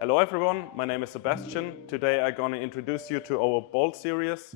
Hello everyone, my name is Sebastian. Today I'm going to introduce you to our BOLDseries.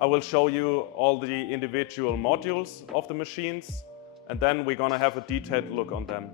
I will show you all the individual modules of the machines, and then we're going to have a detailed look on them.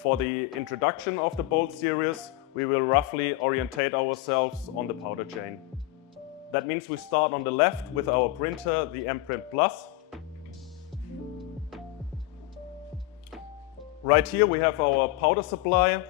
For the introduction of the BOLDseries, we will roughly orientate ourselves on the powder chain. That means we start on the left with our printer, the MPRINT Plus. Right here we have our powder supply.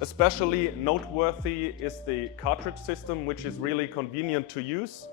Especially noteworthy is the cartridge system, which is really convenient to use.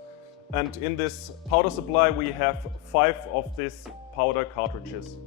And in this powder supply we have 5 of these powder cartridges.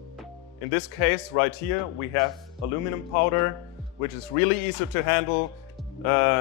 In this case right here we have aluminum powder, which is really easy to handle.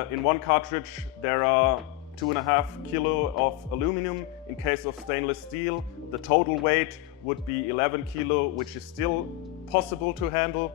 In one cartridge there are 2.5 kilo of aluminum. In case of stainless steel, the total weight would be 11 kilo, which is still possible to handle.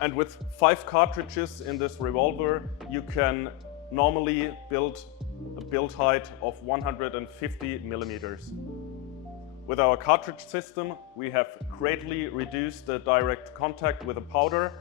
And with 5 cartridges in this revolver, you can normally build a build height of 150 millimeters. With our cartridge system, we have greatly reduced the direct contact with the powder.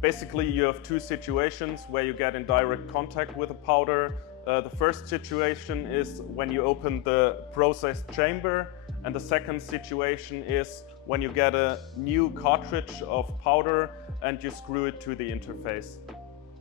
Basically, you have 2 situations where you get in direct contact with the powder. The first situation is when you open the process chamber, and the second situation is when you get a new cartridge of powder and you screw it to the interface.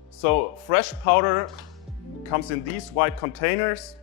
So fresh powder comes in these white containers.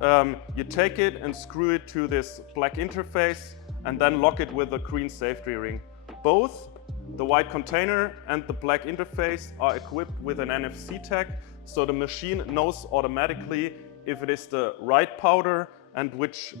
You take it and screw it to this black interface and then lock it with a green safety ring. Both the white container and the black interface are equipped with an NFC tag, so the machine knows automatically if it is the right powder and which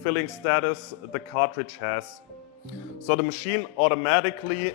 filling status the cartridge has. So the machine automatically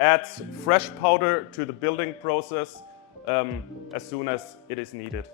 adds fresh powder to the building process as soon as it is needed.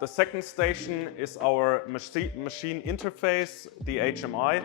The second station is our machine interface, the HMI.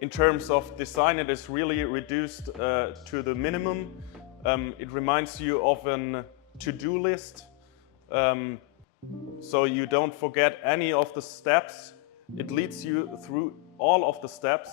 In terms of design, it is really reduced to the minimum. It reminds you of a to-do list. So you don't forget any of the steps. It leads you through all of the steps.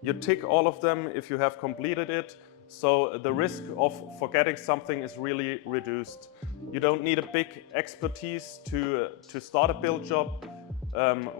You tick all of them if you have completed it. So the risk of forgetting something is really reduced. You don't need a big expertise to start a build job,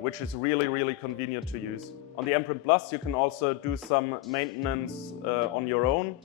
which is really convenient to use. On the MPRINT Plus you can also do some maintenance on your own.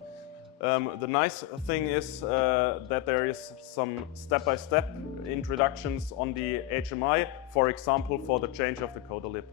The nice thing is that there is some step-by-step introductions on the HMI, for example, for the change of the coater lip.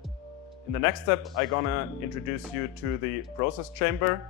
In the next step, I'm gonna introduce you to the process chamber.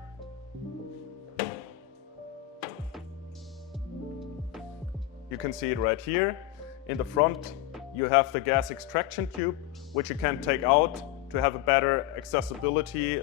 You can see it right here. In the front, you have the gas extraction tube, which you can take out to have a better accessibility,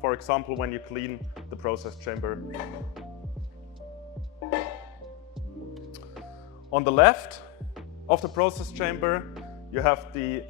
for example, when you clean the process chamber. On the left of the process chamber, you have the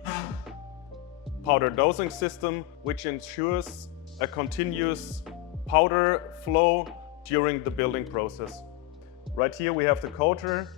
powder dosing system, which ensures a continuous powder flow during the building process. Right here we have the coater.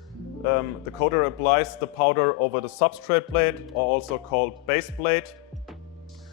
The coater applies the powder over the substrate plate, or also called base plate.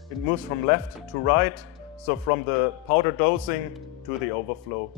It moves from left to right, so from the powder dosing to the overflow.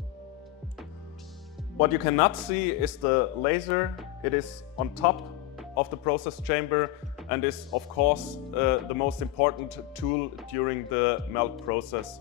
What you cannot see is the laser. It is on top of the process chamber and is of course the most important tool during the melt process.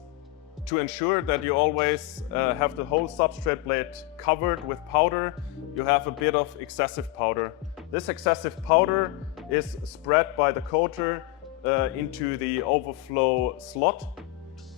To ensure that you always have the whole substrate plate covered with powder, you have a bit of excessive powder. This excessive powder is spread by the coater into the overflow slot.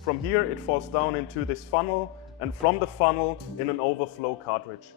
From here it falls down into this funnel, and from the funnel in an overflow cartridge.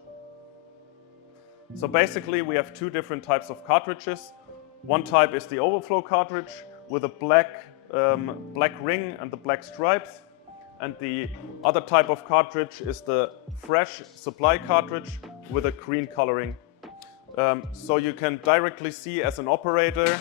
So basically we have 2 different types of cartridges. One type is the overflow cartridge with a black ring and the black stripes. And the other type of cartridge is the fresh supply cartridge with a green coloring. So you can directly see as an operator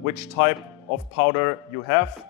which type of powder you have.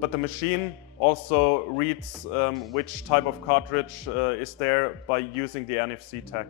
But the machine also reads which type of cartridge is there by using the NFC tag.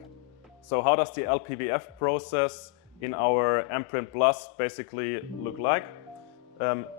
So how does the LPBF process in our MPRINT Plus basically look like?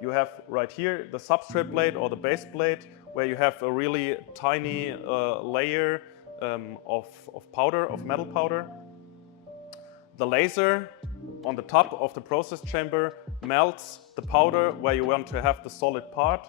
You have right here the substrate plate or the base plate, where you have a really tiny layer of powder, of metal powder. The laser on the top of the process chamber melts the powder where you want to have the solid part.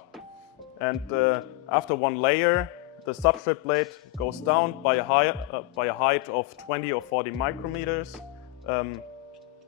And after one layer, the substrate plate goes down by a height of 20 or 40 micrometers.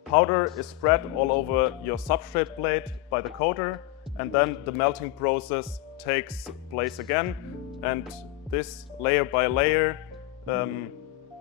Powder is spread all over your substrate plate by the coater, and then the melting process takes place again, and this layer by layer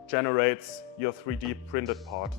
generates your 3D printed part.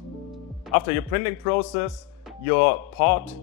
After your printing process, your part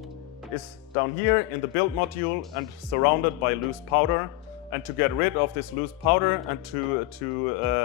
is down here in the build module and surrounded by loose powder. And to get rid of this loose powder and to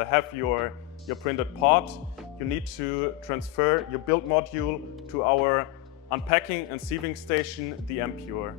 have your printed part, you need to transfer your build module to our unpacking and sieving station, the MPURE.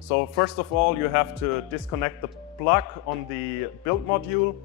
So first of all, you have to disconnect the plug on the build module.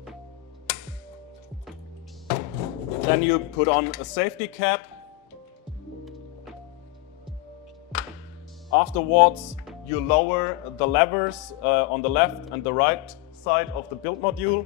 Then you put on a safety cap. Afterwards, you lower the levers on the left and the right side of the build module.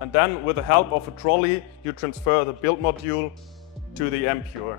And then, with the help of a trolley, you transfer the build module to the MPURE.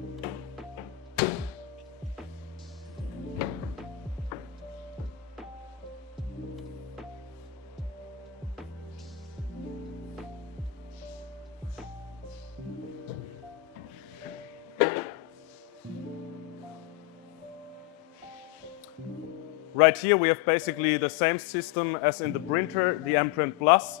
Right here we have basically the same system as in the printer, the MPRINT Plus.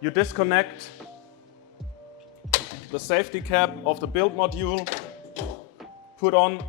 You disconnect the safety cap of the build module, put on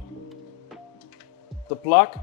the plug,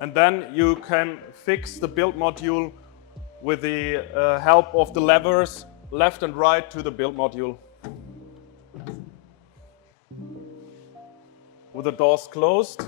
and then you can fix the build module with the help of the levers left and right to the build module. With the doors closed,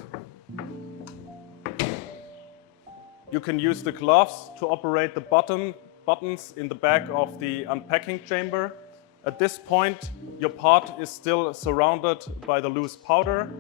you can use the gloves to operate the buttons in the back of the unpacking chamber. At this point, your part is still surrounded by the loose powder.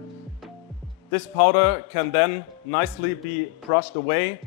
This powder can then nicely be brushed away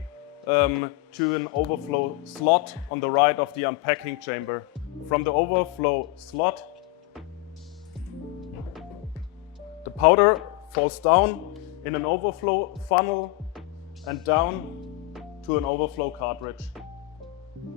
to an overflow slot on the right of the unpacking chamber. From the overflow slot, the powder falls down in an overflow funnel and down to an overflow cartridge.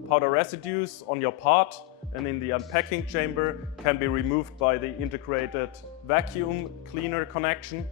Powder residues on your part and in the unpacking chamber can be removed by the integrated vacuum cleaner connection.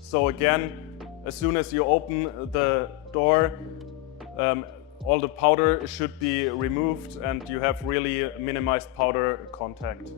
So again, as soon as you open the door, all the powder should be removed and you have really minimized powder contact.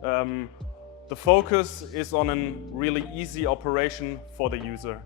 The focus is on a really easy operation for the user.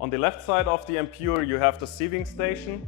On the left side of the MPURE, you have the sieving station.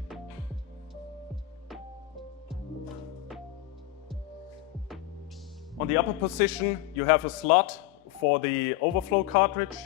On the upper position, you have a slot for the overflow cartridge.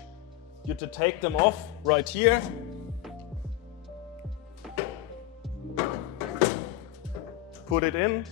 You have to take them off right here. Put it in,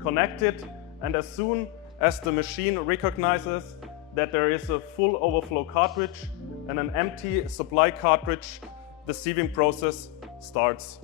connect it, and as soon as the machine recognizes that there is a full overflow cartridge and an empty supply cartridge, the sieving process starts.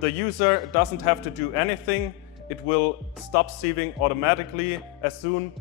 The user doesn't have to do anything. It will stop sieving automatically as soon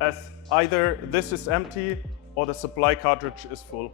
as either this is empty or the supply cartridge is full.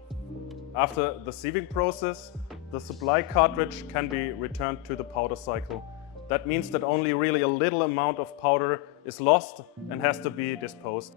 After the sieving process, the supply cartridge can be returned to the powder cycle. That means that only really a little amount of powder is lost and has to be disposed.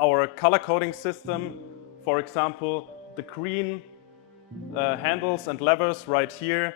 Our color coding system, for example, the green handles and levers right here,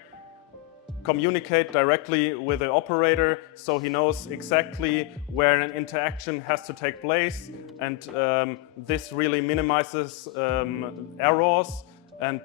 communicate directly with the operator so he knows exactly where an interaction has to take place, and this really minimizes errors, and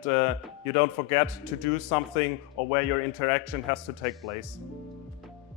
you don't forget to do something or where your interaction has to take place.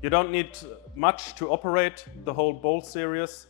You don't need much to operate the whole BOLDseries.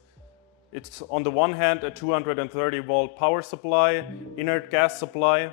It's on the one hand a 230 volt power supply, inert gas supply.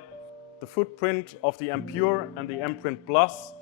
The footprint of the MPURE and the MPRINT Plus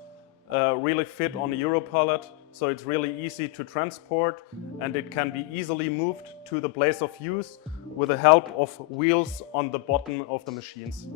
really fit on a Euro pallet, so it's really easy to transport and it can be easily moved to the place of use with the help of wheels on the bottom of the machines.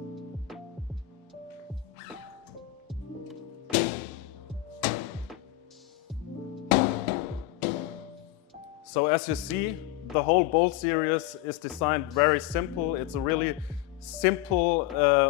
So as you see, the whole BOLDseries is designed very simple. It's a really simple,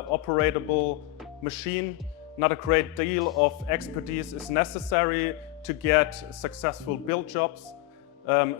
operatable machine. Not a great deal of expertise is necessary to get successful build jobs.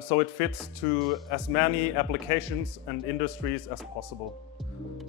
So it fits to as many applications and industries as possible.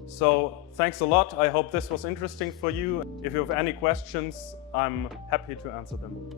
So thanks a lot. I hope this was interesting for you. If you have any questions, I'm happy to answer them.